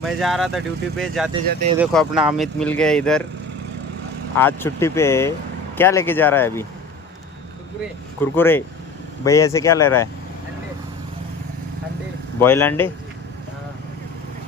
मैं जा रहा था ड्यूटी पे, जाते जाते देखो अपना अमित मिल गया इधर। आज छुट्टी पे है। क्या लेके जा रहा है अभी? कुरकुरे। कुरकुरे। भैया से क्या ले रहा है? अंडे। अंडे। बॉयल अंडे। हाँ।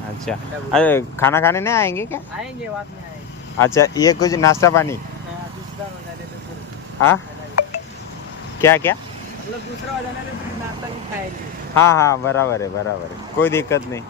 अच्छा। अंडा अरे खाना खाने नहीं आएंगे क्या? आएंगे, बाद में आएंगे। अच्छा, ये कुछ नाश्ता पानी? हाँ, दूसरा हो जाने तो फिर हाँ, क्या क्या? मतलब दूसरा हो जाने तो फिर नाश्ता भी खाएंगे। हाँ हाँ, बराबर आहे बराबर आहे, कोई दिक्कत नाही.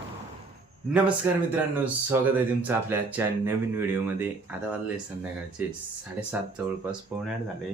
नमस्कार मित्रांनो, स्वागत आहे तुमचं आपल्या आजच्या नवीन व्हिडिओमध्ये. आता वाजले संध्याकाळचे 7:30 जवळपास, पावणे 8 झाले.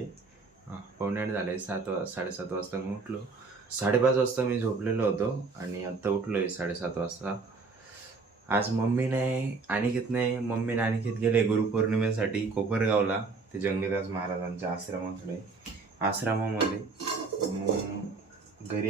पावणे 8 झाले. 7:30 वाजता मी उठलो. 5:30 वाजता मी झोपलेलो होतो आणि आत्ता उठलोय 7:30 वाजता. आज मम्मीने अनिकेत गेले गुरुपौर्णिमेसाठी कोपरगावला, ते जंगलीदास महाराजांच्या आश्रमामध्ये. घरी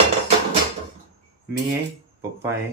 मी आहे, पप्पा आहे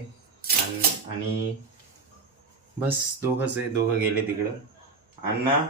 आणि बस दोघंच आहे. दोघं गेले तिकडं. अण्णा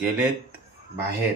गेलेत बाहेर,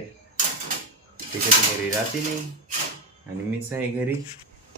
ते कधी घरी राहते नाही आणि मीच आहे घरी.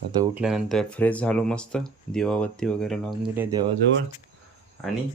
आता उठल्यानंतर फ्रेश झालो, मस्त दिवाबत्ती वगैरे लावून दिले देवाजवळ. आणि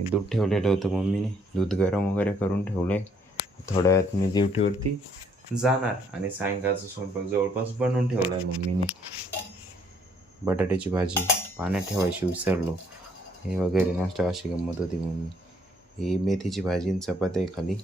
दूध ठेवलेलं होतं मम्मीने, दूध गरम वगैरे करून ठेवलं आहे. थोड्या वेळात मी ड्युटीवरती जाणार आणि सायंकाळचं स्वयंपाक जवळपास बनवून ठेवला आहे मम्मीने. बटाट्याची भाजी पाण्यात ठेवायची विसरलो, हे वगैरे नाश्ता. अशी गंमत होती मम्मी. ही मेथीची भाजी आणि चपाती आहे खाली.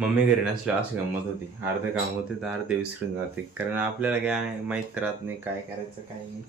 मम्मी घरी नसल्या अशी गंमत होती. अर्धे काम होते तर अर्धे विसरून जाते, कारण आपल्याला काय माहीत राहत नाही काय करायचं काय नाही.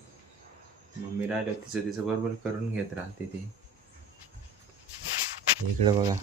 मम्मी राहिलं तिचं बरोबर करून घेत राहते ते. इकडं बघा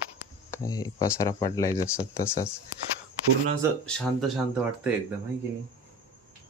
काय पसारा पडलाय जसं तसाच, पूर्ण असं शांत वाटतं एकदम, आहे की नाही.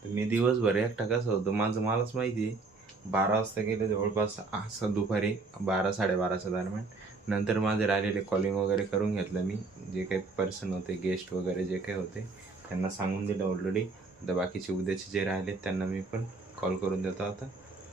तर मी दिवसभर एकटा कसं होतं मलाच माहिती आहे. 12 वाजता गेले जवळपास, असं दुपारी 12-12:30च्या दरम्यान. नंतर माझे राहिलेले कॉलिंग वगैरे करून घेतलं मी. जे काही पर्सन होते, गेस्ट वगैरे जे काही होते त्यांना सांगून दिलं ऑलरेडी. आता बाकीचे उद्याचे जे राहिले त्यांना मी पण कॉल करून देतो आता.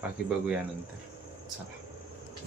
बाकी बघूया नंतर. चला,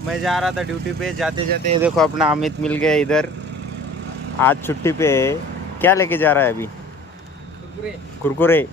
मैं जा रहा था ड्यूटी पे, जाते जाते देखो अपना अमित मिल गया इधर। आज छुट्टी पे है। क्या लेके जा रहा है अभी? कुरकुरे। कुरकुरे।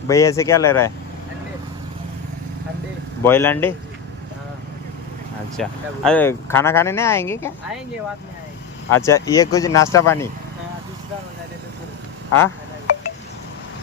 भैया से क्या ले रहा है? अंडे। अंडे। बॉयल अंडे। हाँ। अच्छा। अरे खाना खाने नहीं आएंगे क्या? आएंगे, बाद में आएंगे। अच्छा, ये कुछ नाश्ता पानी? हाँ, दूसरा हो जाने तो फिर हाँ,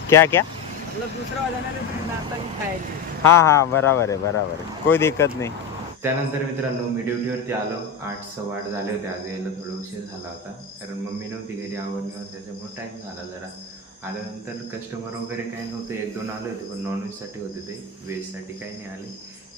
क्या क्या? मतलब दूसरा हो जाने तो फिर नाश्ता भी खाएंगे। हाँ हाँ, बराबर आहे, कोई दिक्कत नाही. त्यानंतर मित्रांनो मी ड्युटीवरती आलो. 8-8:15 झाले होते. आज यायला थोडा उशीर झाला होता, कारण मम्मी नव्हती घरी, आवडली त्याच्यामुळे टाईम झाला जरा. आल्यानंतर कस्टमर वगैरे काही नव्हते, 1-2 आले होते, पण नॉनव्हेजसाठी होते ते, व्हेजसाठी काही नाही आले.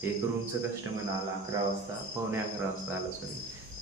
एक रूमचं कस्टमर आला 11 वाजता, पावणे 11 वाजता आला सॉरी.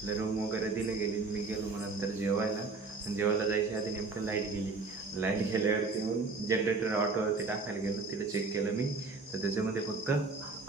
तिला रूम वगैरे दिले गेली. मी गेलो मग नंतर जेवायला, आणि जेवायला जायच्या आधी नेमकं लाईट गेली. लाईट गेल्यावरती मग जनरेटर ऑटोवरती टाकायला गेलो. तिला चेक केलं मी, तर त्याच्यामध्ये फक्त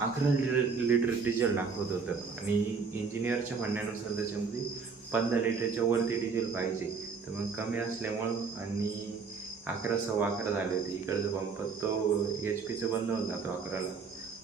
11 लिटर डिझेल दाखवत होतं, आणि इंजिनियरच्या म्हणण्यानुसार त्याच्यामध्ये 15 लिटरच्या वरती डिझेल पाहिजे. तर मग कमी असल्यामुळं आणि 11-11:15 झाले होते. इकडचं पंप तो HP बंद होऊन जातो 11ला.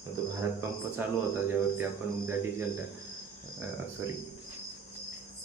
मग तो भारत पंप चालू होता, ज्यावरती आपण उद्या डिझेल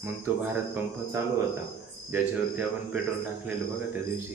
मग तो भारत पंप चालू होता, ज्याच्यावरती आपण पेट्रोल टाकलेलं बघा त्या दिवशी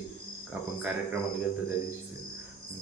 आपण कार्यक्रमाला गेलो त्या दिवशी.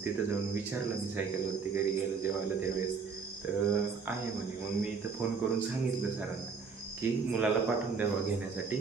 तिथं जाऊन विचारलं मी सायकलवरती घरी गेलो जेवायला त्यावेळेस, तर आहे म्हणे. मग मी इथं फोन करून सांगितलं सरांना की मुलाला पाठवून द्यावा घेण्यासाठी.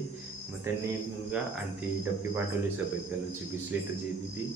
मग त्यांनी एक मुलगा आणि ती डब्बी पाठवली सफेद कलरची 20 लिटरची येते ती,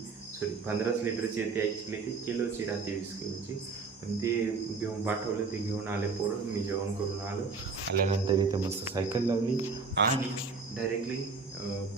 15 लिटरची येते ॲक्च्युली, ती किलोची राहते 20 किलोची. पण ते घेऊन पाठवलं, ते घेऊन आले पोरं. मी जेवण करून आल्यानंतर इथं मस्त सायकल लावली आणि डायरेक्टली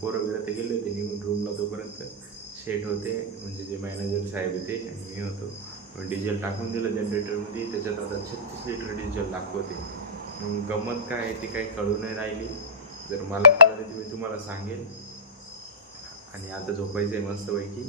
पोरं बिरं ते गेले होते निघून रूमला. तोपर्यंत शेट होते, म्हणजे जे मॅनेजर साहेब होते, आणि मी होतो. डिझेल टाकून दिलं जनरेटरमध्ये. त्याच्यात आता 36 लिटर डिझेल दाखवते. मग गंमत काय आहे ती काही कळू नाही राहिली. जर मला कळलं तर मी तुम्हाला सांगेल. आणि आता झोपायचं आहे मस्तपैकी.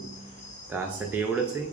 तर आजसाठी एवढंच आहे.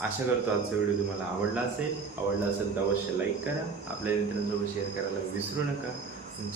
आशा करतो आजचा व्हिडिओ तुम्हाला आवडला असेल तर अवश्य लाईक करा, आपल्या मित्रांसोबत शेअर करायला विसरू नका.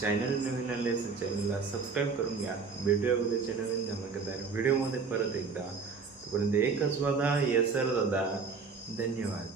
चॅनल नवीन आले असेल चॅनलला सबस्क्राईब करून घ्या. भेटूया उद्याच्या नवीन धमाकेदार व्हिडिओमध्ये परत एकदा. तोपर्यंत एकच वादा, येसर दादा. धन्यवाद.